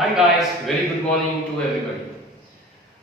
Hi guys, very good morning to everybody.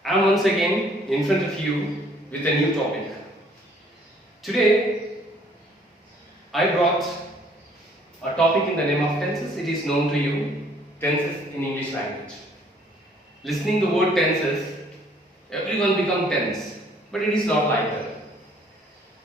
I am once again in front of you with a new topic. Today I brought a topic in the name of tenses. It is known to you, tenses in English language. Listening the word tenses, everyone become tense, but it is not like that.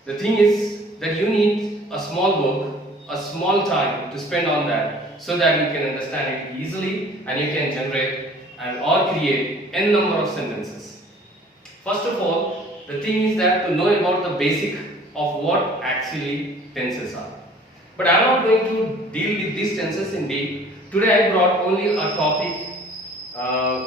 The thing is that you need a small work, a small time to spend on that so that you can understand it easily and you can generate and or create n number of sentences. First of all, the thing is that to know about the basic of what actually tenses are. But I am not going to deal with these tenses in deep. Today I brought only a topic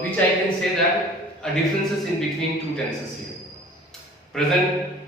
which I can say that a differences in between two tenses here. Present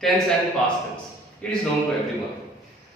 tense and past tense. It is known to everyone.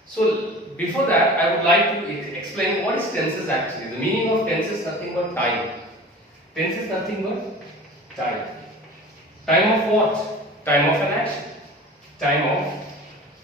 So before that, I would like to explain what is tenses actually. The meaning of tense is nothing but time. Tense is nothing but time. Time of what? Time of an action. Time of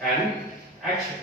an action.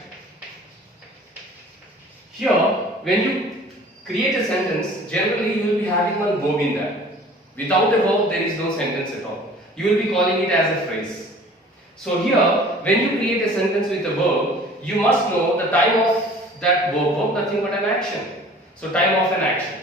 Here, when you create a sentence, generally you will be having one verb in that. Without a verb, there is no sentence at all. You will be calling it as a phrase. So here, when you create a sentence with a verb, you must know the time of that verb, nothing but an action. So time of an action.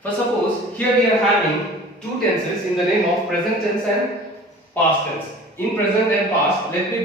For suppose, here we are having two tenses in the name of present tense and past tense. In present and past, let me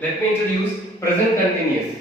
introduce present continuous.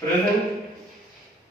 Present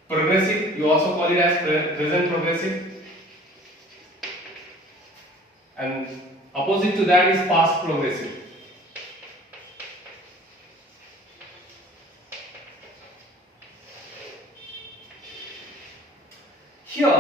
progressive, you also call it as present progressive. And opposite to that is past progressive. Here,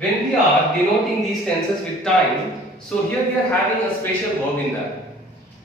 when we are denoting these tenses with time, so here we are having a special verb in that.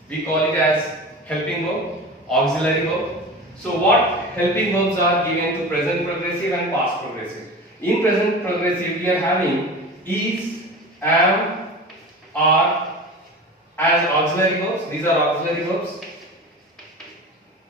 We call it as helping verb, auxiliary verb. So what helping verbs are given to present progressive and past progressive? In present progressive, we are having is, am, are as auxiliary verbs. These are auxiliary verbs.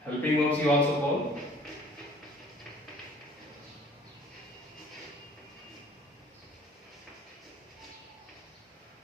Helping verbs you also call.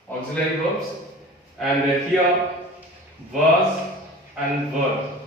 Auxiliary verbs, and here was and were.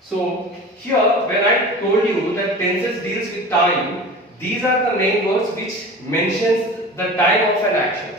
So here when I told you that tenses deals with time, these are the main words which mentions the time of an action.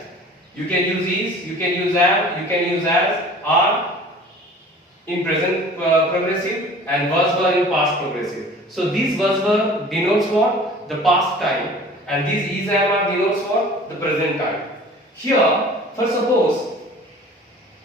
You can use is, you can use am, you can use as, are in present progressive and was were in past progressive. So these was were denotes what? The past time, and these is am are denotes what? The present time. Here, for suppose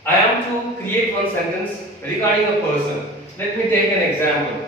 I am to create one sentence regarding a person. Let me take an example.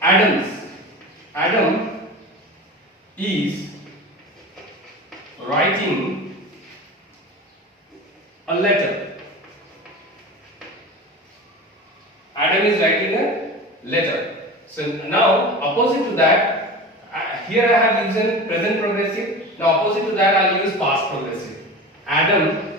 Adam is writing a letter. Adam is writing a letter. So now opposite to that, here I have used present progressive. Now opposite to that I will use past progressive. Adam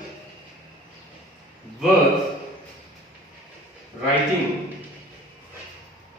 was writing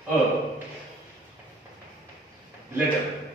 a letter.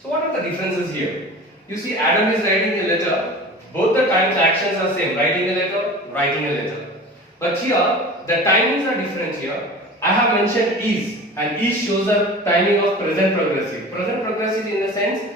So what are the differences here? You see, Adam is writing a letter. Both the times actions are same. Writing a letter, writing a letter. But here the timings are different here. I have mentioned is, and is shows the timing of present progressive. Present progressive in the sense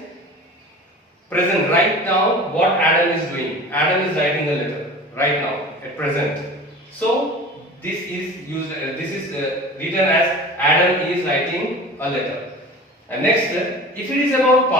present, right now what Adam is doing. Adam is writing a letter right now at present. So this is used. Written as Adam is writing a letter. And next, if it is about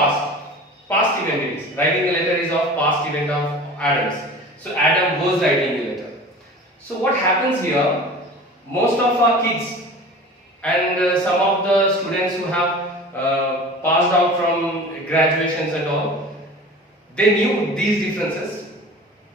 past event, it is writing a letter is of past event of Adam's. So Adam was writing a letter. So what happens here? Most of our kids and some of the students who have passed out from graduations and all, they knew these differences,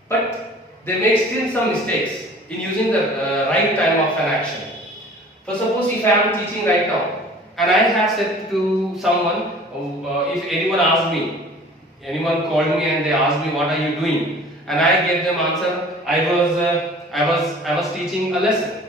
but they make still some mistakes in using the right time of an action. For suppose if I am teaching right now and I have said to someone, if anyone asked me, anyone called me and they asked me what are you doing, and I gave them answer, I was teaching a lesson.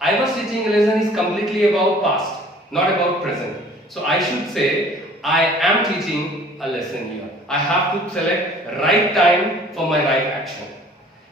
I was teaching a lesson is completely about past, not about present. So I should say I am teaching a lesson here. I have to select right time for my right action.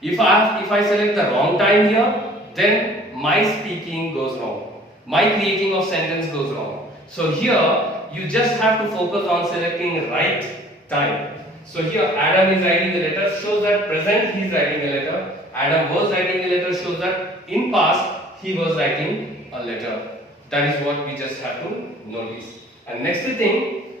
If I select the wrong time here, then my speaking goes wrong. My creating of sentence goes wrong. So here you just have to focus on selecting right time. So here Adam is writing a letter, shows that present he is writing a letter. Adam was writing a letter, shows that in past he was writing a letter. That is what we just have to notice. And next thing,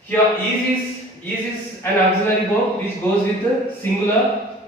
here is an auxiliary verb which goes with the singular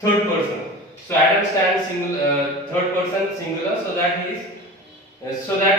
third person. So Adam stands third person singular, so that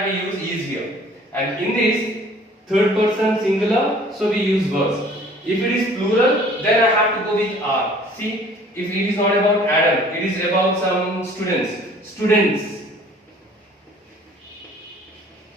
we use is here. And in this third person singular, so we use was. If it is plural, then I have to go with are. See, if it is not about Adam, it is about some students.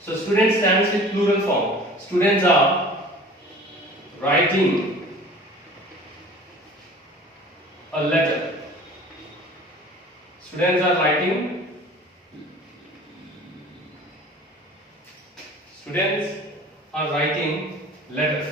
So student stands with plural form. Students are writing a letter. Students are writing letters.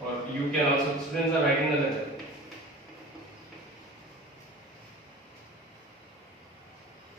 Or you can also, students are writing a letter.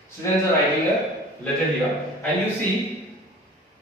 Students are writing a letter here, and you see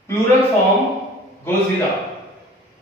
plural form goes with are,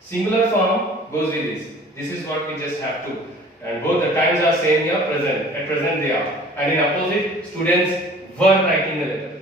singular form goes with this. This is what we just have to. And both the times are same here, present. At present they are. And in opposite, students were writing a letter.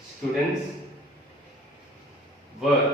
Students were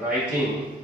writing a letter.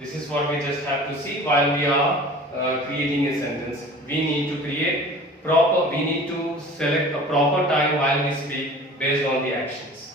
This is what we just have to see while we are creating a sentence. We need to select a proper time while we speak based on the actions.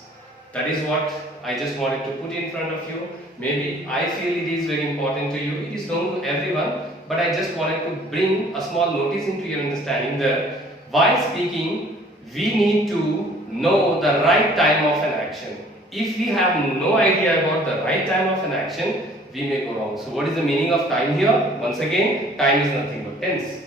That is what I just wanted to put in front of you. Maybe I feel it is very important to you. It is known to everyone, but I just wanted to bring a small notice into your understanding that while speaking, we need to know the right time of an action. If we have no idea about the right time of an action, we may go wrong. So what is the meaning of time here? Once again, time is nothing but tense.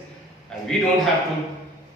And we don't have to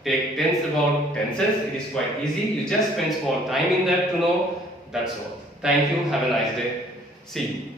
take tense about tenses. It is quite easy. You just spend small time in that to know. That's all. Thank you. Have a nice day. See you.